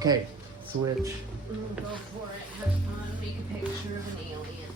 Okay, switch. Go for it. Have fun. Make a picture of an alien.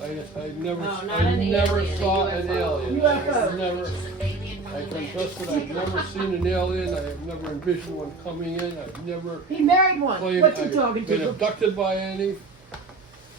I never, No, not I an never alien, a saw an UFO. alien. I've never, Alien I from the confess that land. I've never seen an alien. I've never envisioned one coming in. I've never He married one. claimed What's he I've talking been to? abducted by any.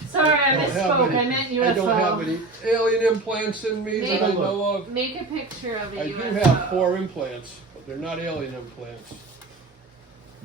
Sorry, I don't have misspoke. any- I meant UFO. I don't have any alien implants in me that I Maybe- know of. Make a picture of a I do UFO. have 4 implants, but they're not alien implants.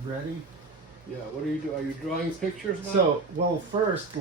Ready? Yeah, what are you doing? Are you drawing pictures now? So, well, first,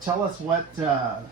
tell us what, tell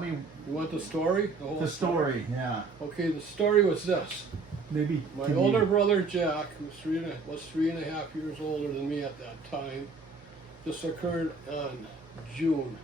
me You want the story? Whole the story, yeah. Okay, the story was this. Maybe. My can older you- brother Jack, who was 3.5 years older than me at that time, this occurred on June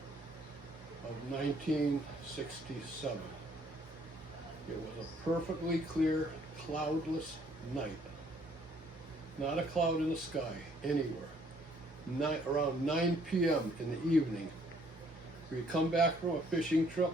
of 1967. It was a perfectly clear, cloudless night. Not a cloud in the sky anywhere. Around 9 p.m. in the evening, we come back from a fishing trip,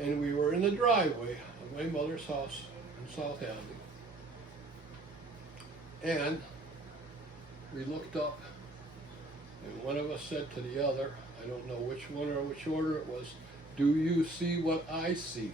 and we were in the driveway of my mother's house in South Hadley. And we looked up, and one of us said to the other, I don't know which one or which order it was, "Do you see what I see?"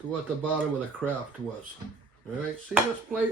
To what the bottom of the craft was. All right, see this plate?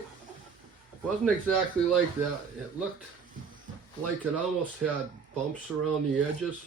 It wasn't exactly like that. It looked like it almost had bumps around the edges,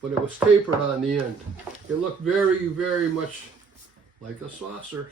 but it was tapered on the end. It looked very, very much like a saucer.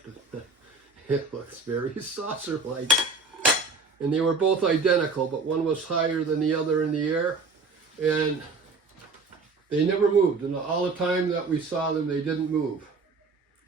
It looks very saucer-like. And they were both identical, but one was higher than the other in the air. And they never moved. And all the time that we saw them, they didn't move.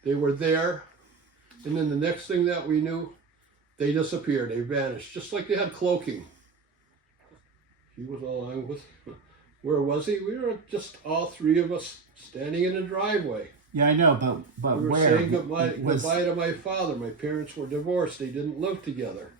They were there. And then the next thing that we knew, they disappeared. They vanished, just like they had cloaking. He was along with, where was he? We were just all 3 of us standing in the driveway. Yeah, I know, but We were where? saying goodbye Was- to my father. My parents were divorced. They didn't live together.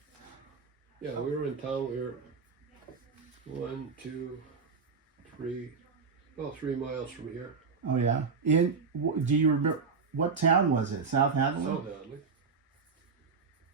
Yeah, we were in town. We were 1, 2, 3, about 3 miles from here. Oh, yeah. Do you remember, what town was it? South Hadley? South Hadley.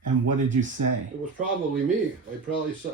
And what did you say? It was probably me. I probably saw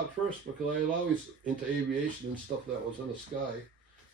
it first because I was always into aviation and stuff that was in the sky.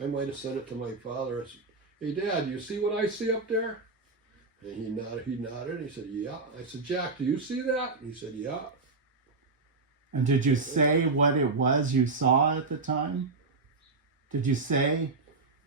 I might have sent it to my father. I said, "Hey, Dad, you see what I see up there?" And he nodded. He said, "Yeah." I said, "Jack, do you see that?" He said, "Yeah." And did you say what it was you saw at the time? Did you say,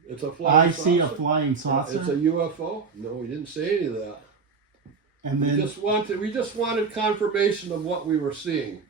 It's a flying I see a saucer. flying saucer? It's a UFO. No, we didn't say any of that. And We then, just wanted confirmation of what we were seeing.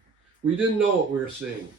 We didn't know what we were seeing.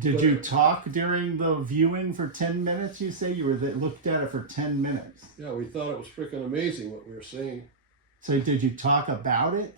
did you talk during the viewing for 10 minutes? You say you looked at it for 10 minutes. Yeah, we thought it was freaking amazing what we were seeing. So did you talk about it?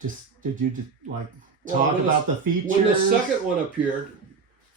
Did you talk when about the features? When the second one appeared,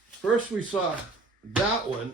first we saw that one,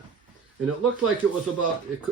and it looked like it was about. It's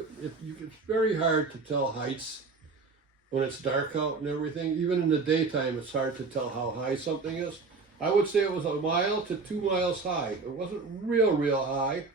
very hard to tell heights when it's dark out and everything. Even in the daytime, it's hard to tell how high something is. I would say it was 1 mile to 2 miles high. It wasn't real high.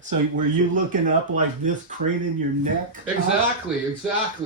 So were you looking up like this, craning your neck? up? Exactly,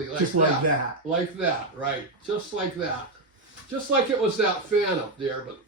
like Just like that. Like that, right? Just like that. Just like it was that fan up there, but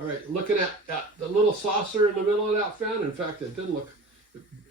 all right, looking at the little saucer in the middle of that fan. In fact, it did look.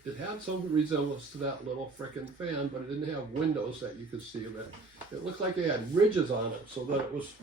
It had some resemblance to that little frickin' fan, but it didn't have windows that you could see of it. It looked like it had ridges on it, so that it was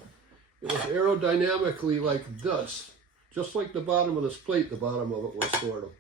aerodynamically like this, just like the bottom of this plate. The bottom of it was sort of,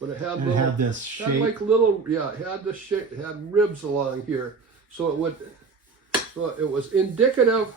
but it had And little, it had this it had shape. like little, yeah, it had the shape. It had ribs along here, so it was indicative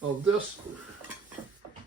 of this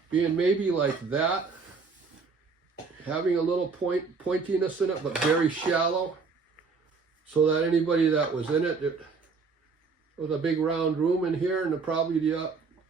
being maybe like that, having a little pointiness in it, but very shallow, so that anybody that was in it, it was a big round room in here, and probably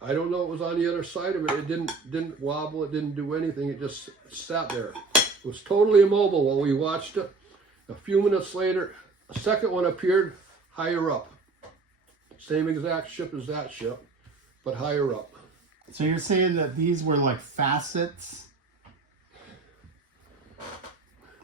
I don't know what was on the other side of it. It didn't wobble. It didn't do anything. It just sat there. It was totally immobile while we watched it. A few minutes later, a second one appeared higher up. Same exact ship as that ship, but higher up. So you're saying that these were like facets?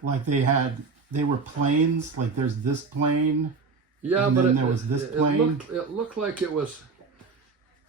Like they were planes, like there's this plane. Yeah, And but then there was this plane. It looked like it was.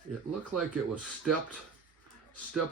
It looked like it was stepped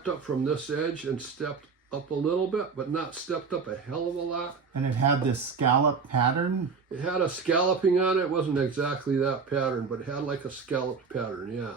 up from this edge and stepped up a little bit, but not stepped up a hell of a lot. And it had this scallop pattern. It had a scalloping on it. It wasn't exactly that pattern, but it had like a scalloped pattern, yeah.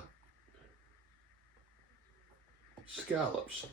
Scallops.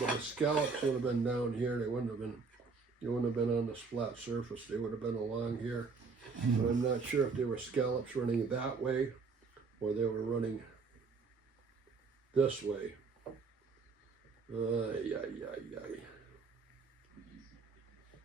But the scallops would have been down here. They wouldn't have been on this flat surface. They would have been along here. But I'm not sure if they were scallops running that way or they were running this way.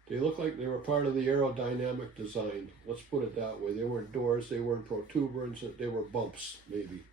They look like they were part of the aerodynamic design. Let's put it that way. They weren't doors, they weren't protuberance, they were bumps, maybe.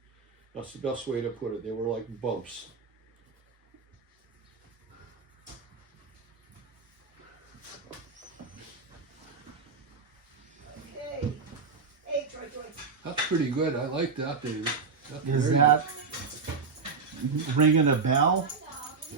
That's the best way to put it. They were like bumps. Okay. Hey, Troy. That's pretty good. I like that, David. That's Is very that ringing a bell? good.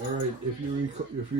All right, if you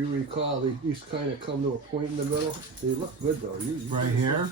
recall, these kind of come to a point in the middle. They look good though. You Right here?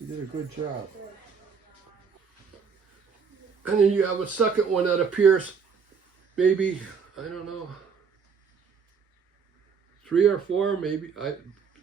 You did a good job. And then you have a second one that appears maybe, I don't know, 3 or 4, maybe,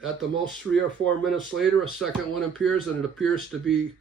at the most 3 or 4 minutes later, a second one appears, and it appears to be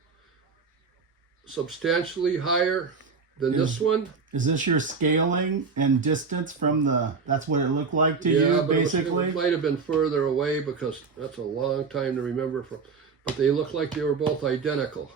substantially higher than this one. Is this your scaling and distance from the, that's what it looked like to you, but basically? it might have been further away because that's a long time to remember from. But they looked like they were both identical.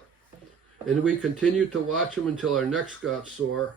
And we continued to watch them until our necks got sore,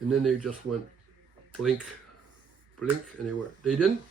and then they just went blink, blink, and they didn't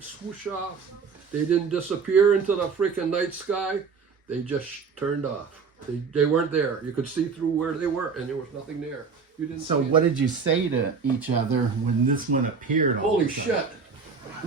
swoosh off. They didn't disappear into the freaking night sky. They just turned off. They weren't there. You could see through where they were, and there was nothing there. You didn't. So see what it. did you say to each other when this one appeared? all Holy of a sudden?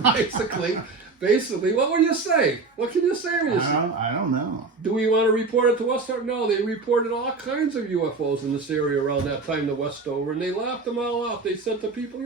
shit! Basically, what would you say? What can you say when you see? I don't know. Do we want to report it to us? No, they reported all kinds of UFOs in this area around that time to Westover, and they laughed them all off. They said to people,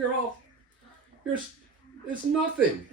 it's nothing.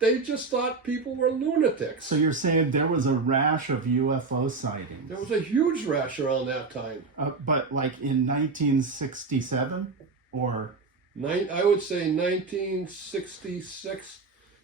They just thought people were lunatics. So you're saying there was a rash of UFO sightings? There was a huge rash around that time. But like in 1967? Or? I would say 1966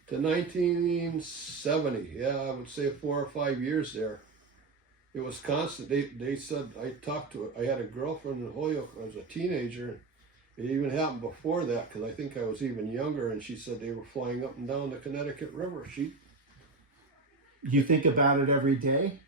to 1970. Yeah, I would say 4 or 5 years there. It was constant. They said, I had a girlfriend in Holyoke when I was a teenager. It even happened before that because I think I was even younger, and she said they were flying up and down the Connecticut River. You think about it every day?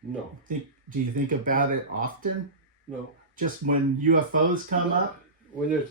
No. Do you think about it often? No. Just when UFOs come up? When there's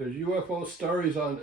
UFO stories on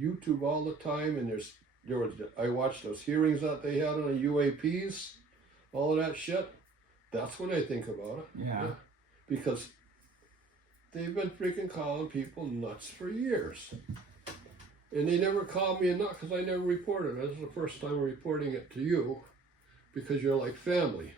YouTube all the time, and I watched those hearings that they had on the UAPs, all of that shit. That's when I think about it. Yeah. Because they've been freaking calling people nuts for years. And they never called me a nut because I never reported it. This is the first time reporting it to you because you're like family.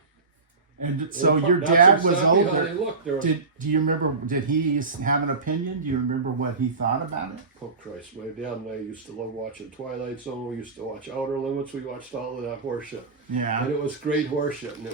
And so And your that's dad was exactly how older. they looked. Do you remember, did he have an opinion? Do you remember what he thought about it? Oh Christ, my dad and I used to love watching Twilight Zone. We used to watch Outer Limits. We watched all of that horseshit. Yeah. And it was great horseshit. And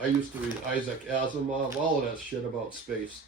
I used to read Isaac Asimov, all of that shit about space.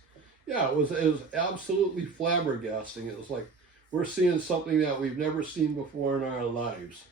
Yeah, it was absolutely flabbergasting. It was like we're seeing something that we've never seen before in our lives.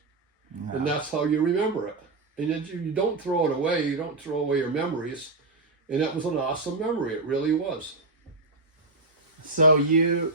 Yeah. And that's how you remember it. And you don't throw it away. You don't throw away your memories. And that was an awesome memory. It really was. So you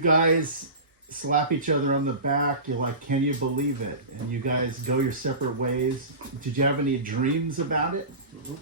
guys slap each other on the back. You're like, can you believe it? And you guys go your separate ways. Did you have any dreams about it? Mm-hmm.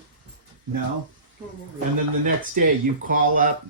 No? And then the next day you called up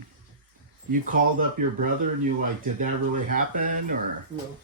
your brother and you like, did that really happen? Or No.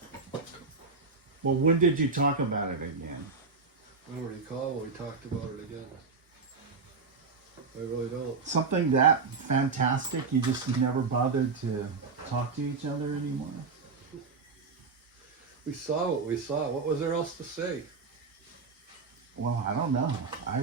well, when did you talk about it again? I don't recall when we talked about it again. I really don't. Something that fantastic, you just never bothered to talk to each other anymore? We saw what we saw. What was there else to say? Well, I don't know. I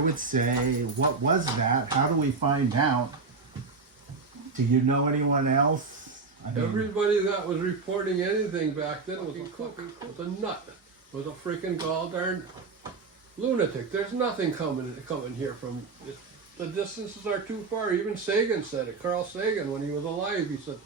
would say, what was that? How do we find out? Do you know anyone else? I mean, Everybody that was reporting anything back then was a nut. Was a freaking gall darn lunatic. There's nothing coming here from the distances are too far. Even Sagan said it. Carl Sagan, when he was alive, he said,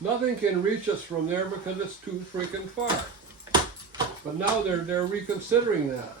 nothing can reach us from there because it's too freaking far. But now they're reconsidering that.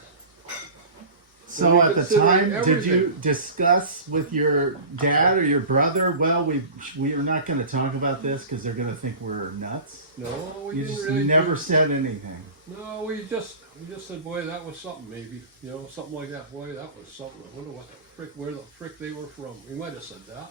So at the time, did everything. you discuss with your dad or your brother? Well, we are not going to talk about this because they're going to think we're nuts. No, we You didn't just really never said anything. No, we just said, boy, that was something, maybe. You know, something like that. Boy, that was something. I wonder what the frick, where the frick they were from. We might have said that.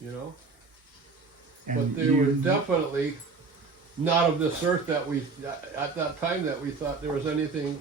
You know? And But they were definitely not of this earth that we, at that time, that we thought there was anything,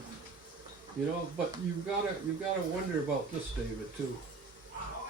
you know. But you've gotta wonder about this, David, too.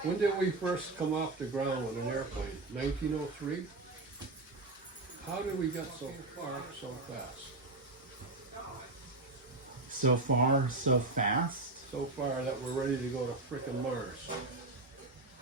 When did we first come off the ground with an airplane? 1903? How did we get so far so fast? So far, so fast. So far that we're ready to go to frickin' Mars.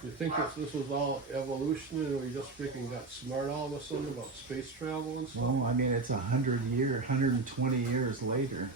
You think that this was all evolution and we just freaking got smart all of a sudden about space travel and stuff? Well, I mean, it's 120 years later.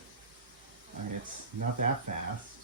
I mean, it's not that fast.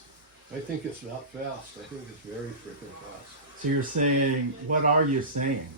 I think it's not fast. I think it's very freaking fast. So you're saying, what are you saying?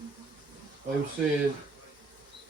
I'm saying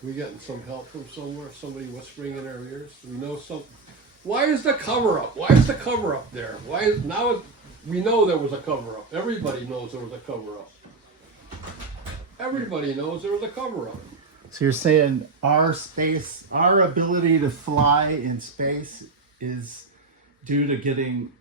we getting some help from somewhere, somebody whispering in our ears. We know something. Why is the cover up? Why is the cover up there? Why is, now we know there was a cover up. Everybody knows there was a cover up. Everybody knows there was a cover up. So you're saying our ability to fly in space is due to getting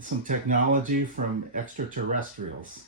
some technology from extraterrestrials.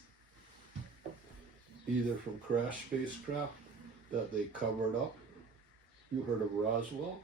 Either from crash spacecraft that they covered up. You heard of Roswell?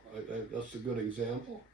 That's a good example.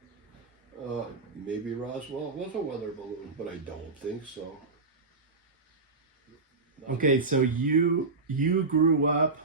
Maybe Roswell was a weather balloon, but I don't think so. Okay, so you grew up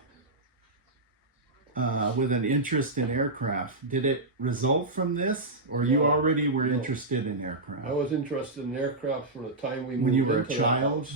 with an interest in aircraft. Did it result from this, or you already were interested in aircraft? I was interested in aircraft from the time we moved When you were a into that child? house.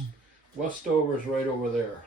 Westover's right over there.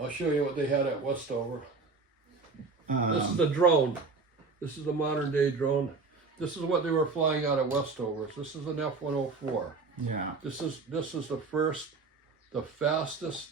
I'll show you what they had at Westover. This is the drone. This is the modern day drone. This is what they were flying out of Westover. This is an F-104. Yeah. This is the fastest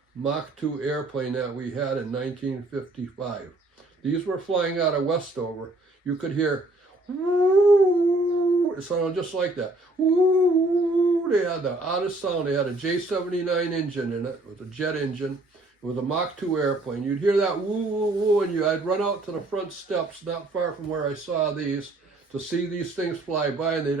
Mach 2 airplane that we had in 1955. These were flying out of Westover. You could hear, woo, it sounded just like that. Woo, they had the oddest sound. They had a J-79 engine in it. It was a jet engine. It was a Mach 2 airplane. You'd hear that woo, woo, woo, and I'd run out to the front steps, not far from where I saw these, to see these things fly by, and they'd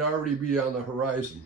already be on the horizon.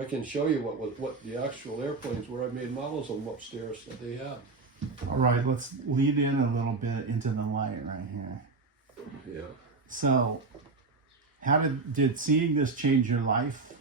I can show you what the actual airplanes were. I made models of them upstairs that they had. All right, let's lead in a little bit into the light right here. Yeah. So, how did seeing this change your life?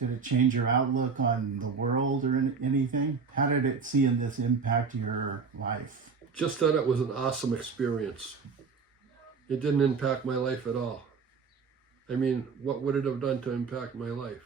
Did it change your outlook on the world or anything? How did seeing this impact your life? Just that it was an awesome experience. It didn't impact my life at all. I mean, what would it have done to impact my life?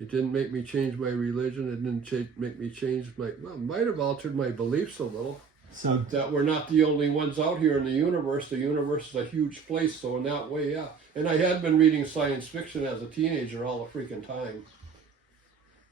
It didn't make me change my religion. It didn't make me change my, well, it might have altered my beliefs a little. So that we're not the only ones out here in the universe. The universe is a huge place, so in that way, yeah. And I had been reading science fiction as a teenager all the freaking time.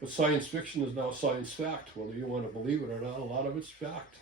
But science fiction is now science fact. Whether you want to believe it or not, a lot of it's fact.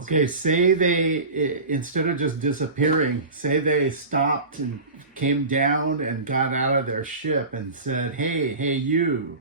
okay, say they, instead of just disappearing, say they stopped and came down and got out of their ship and said, hey you,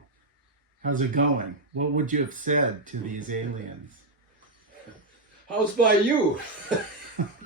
how's it going? What would you have said to these aliens? How's by you?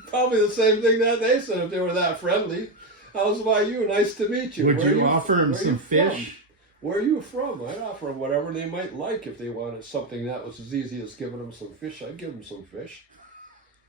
Probably the same thing that they said if they were that friendly. How's by you? Nice to meet you. Would you offer them some fish? Where are you from? I'd offer them whatever they might like. If they wanted something that was as easy as giving them some fish, I'd give them some fish.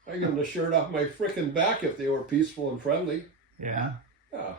I'd give them the shirt off my frickin' back if they were peaceful and friendly. Yeah. Yeah.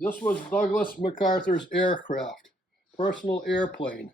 This was Douglas MacArthur's aircraft, personal airplane.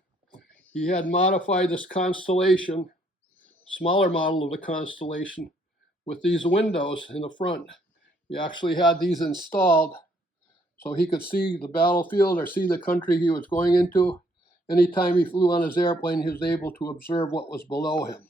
He had modified this Constellation, smaller model of the Constellation, with these windows in the front. He actually had these installed so he could see the battlefield or see the country he was going into. Anytime he flew on his airplane, he was able to observe what was below him.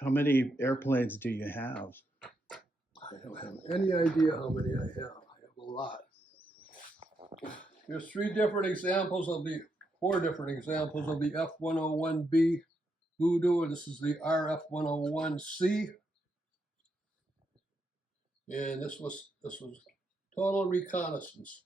How many airplanes do you have? I don't have any idea how many I have. I have a lot. There's four different examples of the F-101B Voodoo, and this is the RF-101C. And this was total reconnaissance.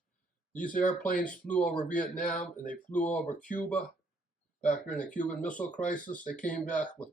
These airplanes flew over Vietnam and they flew over Cuba back during the Cuban Missile Crisis. They came back with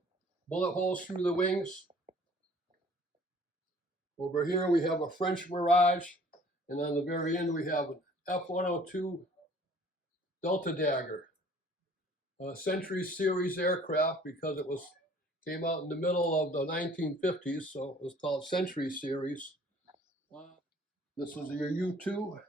bullet holes through the wings. Over here we have a French Mirage, and on the very end we have an F-102 Delta Dagger, a Century Series aircraft because it came out in the middle of the 1950s, so it was called Century Series. This is your U-2.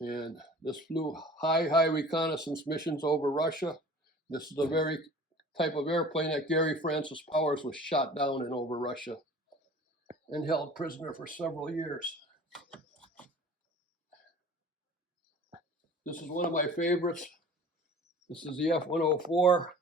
And this flew high reconnaissance missions over Russia. This is the very type of airplane that Gary Francis Powers was shot down in over Russia and held prisoner for several years. This is one of my favorites. This is the F-104.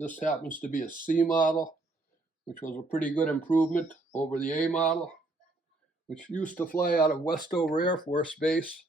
This happens to be a C model, which was a pretty good improvement over the A model, which used to fly out of Westover Air Force Base.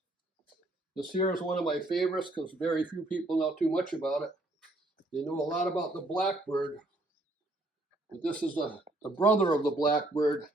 This here is one of my favorites because very few people know too much about it. They know a lot about the Blackbird, but this is the brother of the Blackbird.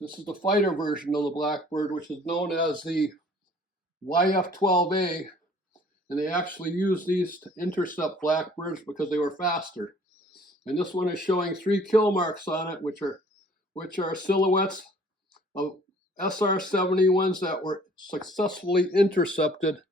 This is the fighter version of the Blackbird, which is known as the YF-12A, and they actually used these to intercept Blackbirds because they were faster. And this one is showing 3 kill marks on it, which are silhouettes of SR-71s that were successfully intercepted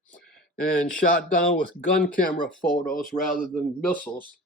and shot down with gun camera photos rather than missiles.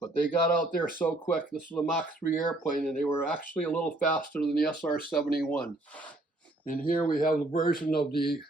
But they got out there so quick. This was a Mach 3 airplane, and they were actually a little faster than the SR-71. And here we have the version of the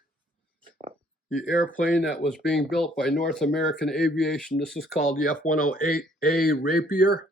airplane that was being built by North American Aviation. This is called the F-108A Rapier,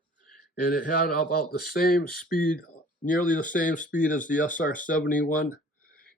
and it had about the same speed, nearly the same speed as the SR-71.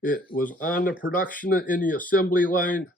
It was on the production in the assembly line.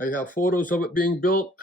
I have photos of it being built,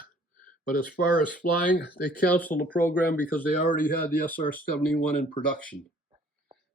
but as far as flying, they canceled the program because they already had the SR-71 in production.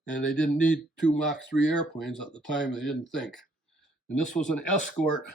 And they didn't need 2 Mach 3 airplanes at the time, they didn't think. And this was an escort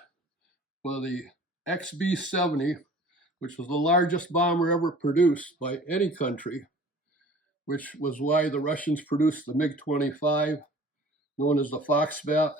for the XB-70, which was the largest bomber ever produced by any country, which was why the Russians produced the MiG-25, known as the Foxbat,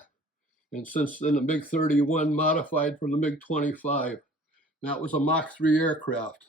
and since then the MiG-31 modified from the MiG-25. That was a Mach 3 aircraft.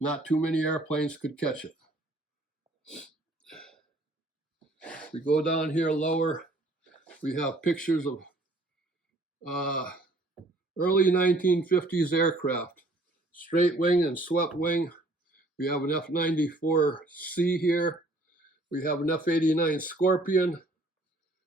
Not too many airplanes could catch it. We go down here lower, we have pictures of early 1950s aircraft, straight wing and swept wing. We have an F-94C here. We have an F-89 Scorpion,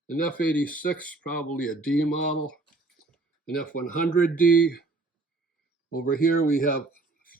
an F-86, probably a D model, an F-100D. Over here we have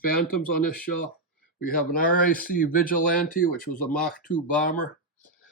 Phantoms on this shelf. We have an RAC Vigilante, which was a Mach 2 bomber.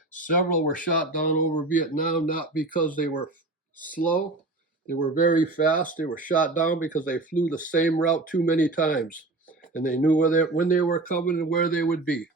Several were shot down over Vietnam, not because they were slow. They were very fast. They were shot down because they flew the same route too many times. And they knew when they were coming and where they would be.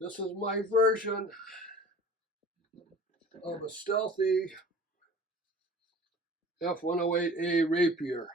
This is my version of a stealthy F-108A Rapier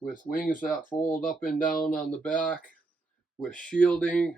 with wings that fold up and down on the back, with shielding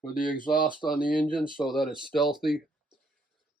for the exhaust on the engine so that it's stealthy,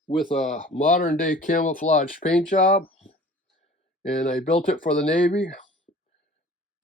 with a modern day camouflage paint job. And I built it for the Navy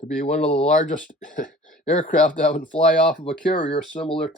to be one of the largest aircraft that would fly off of a carrier, similar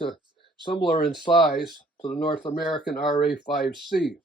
in size to the North American RA-5C.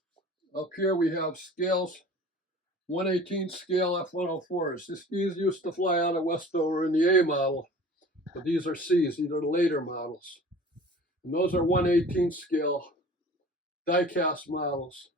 Up here we have scales, 1/18 scale F-104s. These used to fly out of Westover in the A model, but these are Cs, these are the later models. And those are 1/18 scale die-cast models.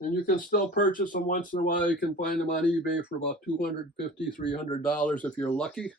And you can still purchase them once in a while. You can find them on eBay for about $250, $300 if you're lucky.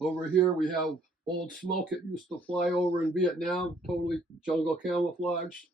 Over here we have old smoke. It used to fly over in Vietnam, totally jungle camouflage.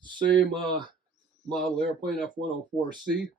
Same model airplane, F-104C.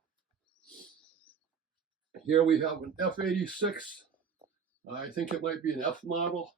Here we have an F-86. I think it might be an F model.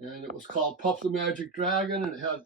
And it was called Puff the Magic Dragon, and it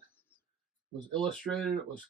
was illustrated. It was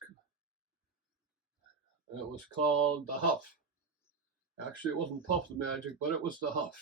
called the Huff. Actually, it wasn't Puff the Magic, but it was the Huff.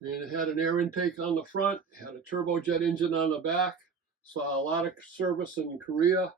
And it had an air intake on the front, it had a turbojet engine on the back, saw a lot of service in Korea,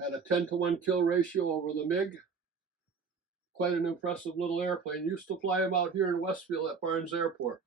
had a 10-to-1 kill ratio over the MiG. Quite an impressive little airplane. Used to fly them out here in Westfield at Barnes Airport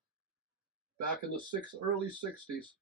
back in the early 60s.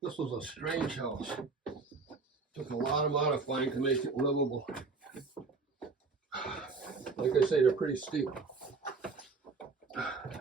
This was a strange house. Took a lot of modifying to make it livable. Like I say, they're pretty steep.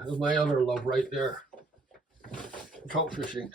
There's my other love right there. Trout fishing.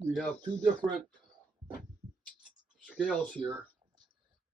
We have two different scales here.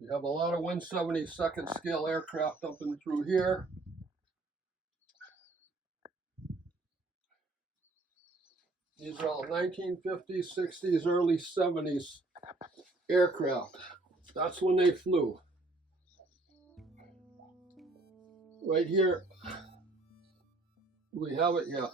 We have a lot of 1/72nd scale aircraft up and through here. These are all 1950s, 60s, early 70s aircraft. That's when they flew. Right here, we have it, yeah.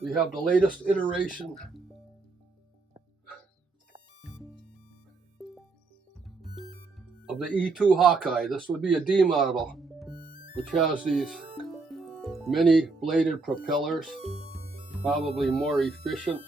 We have the latest iteration of the E2 Hawkeye. This would be a D model, which has these many bladed propellers, probably more efficient.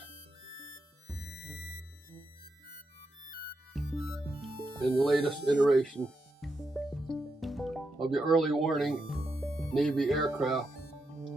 In the latest iteration of the early warning Navy aircraft.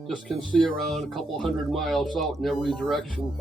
Just can see around a couple 100 miles out in every direction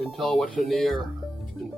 and tell what's in the air and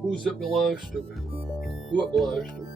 whose it belongs to, who it belongs to.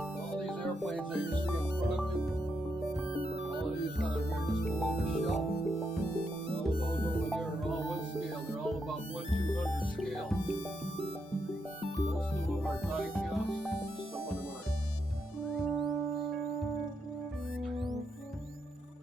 All these airplanes that you see in front of me, all of these down here just below the shelf, all of those over there are all one scale. They're all about 1/200 scale. Most of them are die cast, some of them aren't.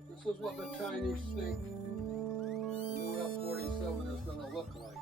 This is what the Chinese think the new F-47 is going to look like.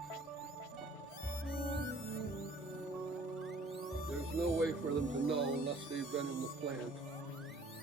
There's no way for them to know unless they've been in the plant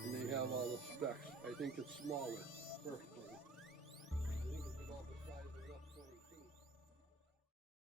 and they have all the specs. I think it's smaller. Perfect.